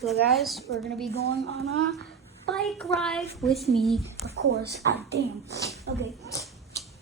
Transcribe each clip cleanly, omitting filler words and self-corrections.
So guys, we're gonna be going on a bike ride with me, of course. Ah, damn. Okay.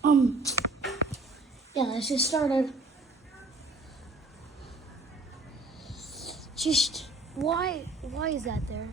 Yeah, let's just start it. Just why is that there?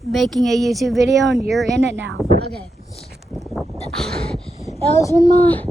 Making a YouTube video and you're in it now. Okay. That was with my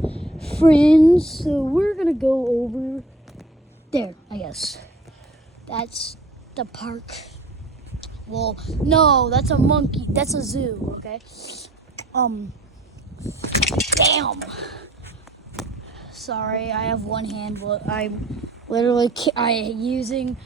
friends, so we're gonna go over there, I guess. That's the park. Well, no, that's a monkey. That's a zoo, okay? Damn. Sorry, I have one hand, but I'm literally using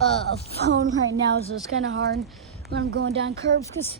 a phone right now, so it's kind of hard when I'm going down curbs because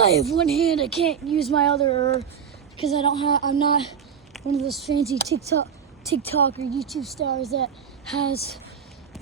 I have one hand. I can't use my other because I'm not one of those fancy TikTok or YouTube stars that has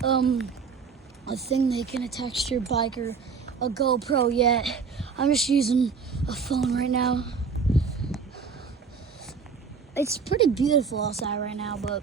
a thing they can attach to your bike or a GoPro yet. I'm just using a phone right now. It's pretty beautiful outside right now, but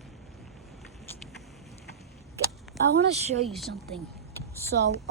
I want to show you something. So,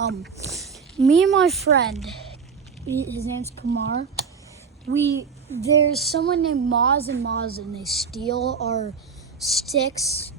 me and my friend, his name's Kumar, there's someone named Moz and they steal our sticks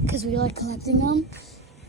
because we like collecting them.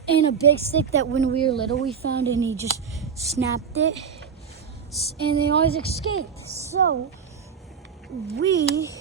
And a big stick that when we were little we found, and he just snapped it. And they always escape. So, we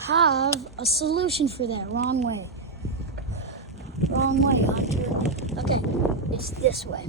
have a solution for that. Wrong way. Okay, it's this way.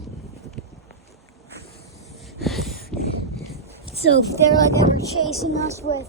So if they're like ever chasing us with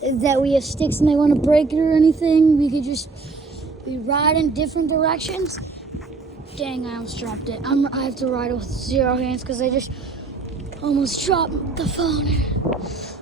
that we have sticks and they want to break it or anything, we ride in different directions. Dang, I almost dropped it. I have to ride with 0 hands because I just almost dropped the phone.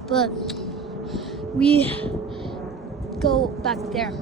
But we go back there.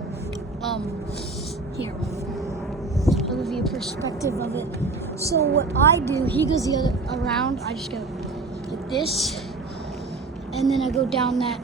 Here. I'll give you a perspective of it. So what I do, he goes the other around. I just go like this, and then I go down there.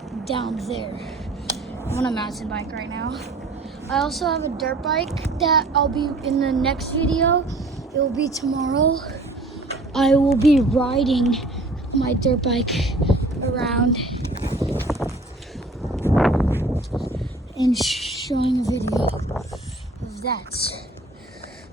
I'm on a mountain bike right now. I also have a dirt bike that I'll be in the next video. It will be tomorrow. I will be riding my dirt bike around and showing a video of that.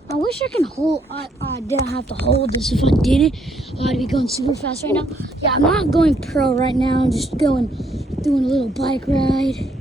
I wish I can hold. I didn't have to hold this. If I did it, I'd be going super fast right now. Yeah, I'm not going pro right now. I'm just doing a little bike ride.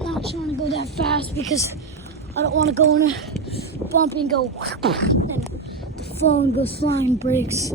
Not trying to go that fast because I don't want to go in a bump and go, and the phone goes flying and breaks.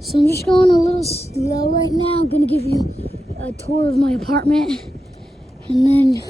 So I'm just going a little slow right now. I'm gonna give you a tour of my apartment, and then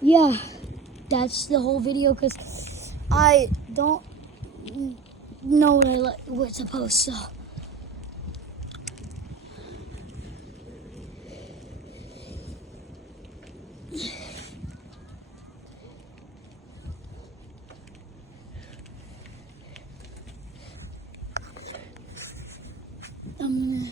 yeah. That's the whole video because I don't know what's supposed, so.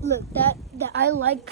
Look, that I like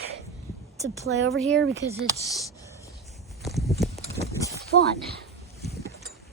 to play over here because it's fun.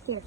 Here.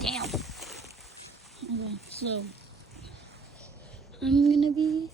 Damn. Okay, so I'm gonna be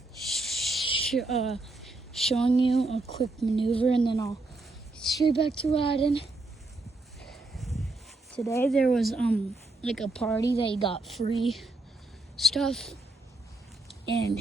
showing you a quick maneuver, and then I'll straight back to riding. Today there was like a party that you got free stuff, and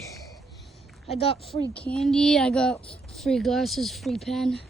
I got free candy, I got free glasses, free pen.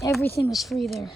Everything was free there.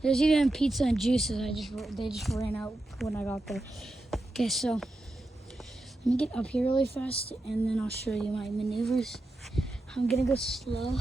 There's even pizza and juices. They just ran out when I got there. Okay, so let me get up here really fast, and then I'll show you my maneuvers. I'm gonna go slow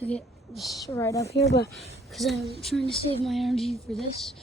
to get just right up here, but because I'm trying to save my energy for this.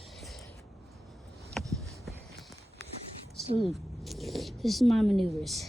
So this is my maneuvers.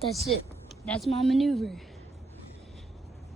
That's it. That's my maneuver.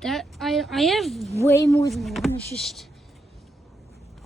That I have way more than one. It's just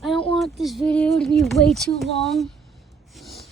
I I don't want this video to be way too long.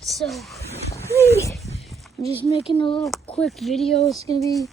So, I'm just making a little quick video. It's gonna be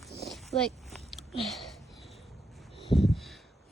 like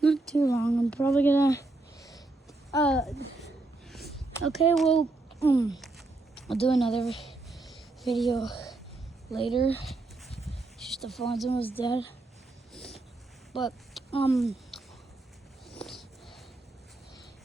not too long. I'm probably gonna okay, well, I'll do another video later. It's just the phone's almost dead. But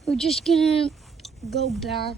we're just gonna go back.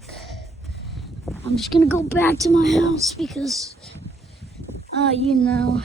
I'm just gonna go back to my house because you know,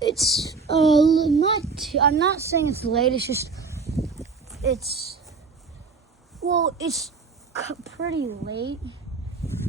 it's I'm not saying it's late, it's just it's pretty late.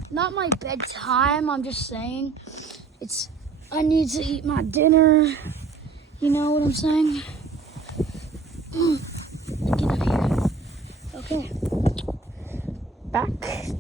Not my bedtime, I'm just saying. I need to eat my dinner. You know what I'm saying? Get out of here. Okay. Back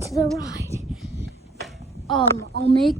to the ride. I'll make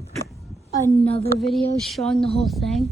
another video showing the whole thing.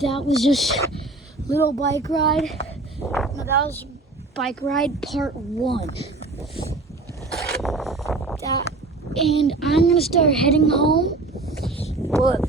That was just little bike ride. No, that was bike ride part 1. And I'm gonna start heading home. But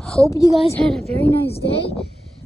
hope you guys had a very nice day.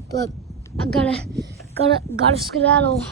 But I gotta skedaddle.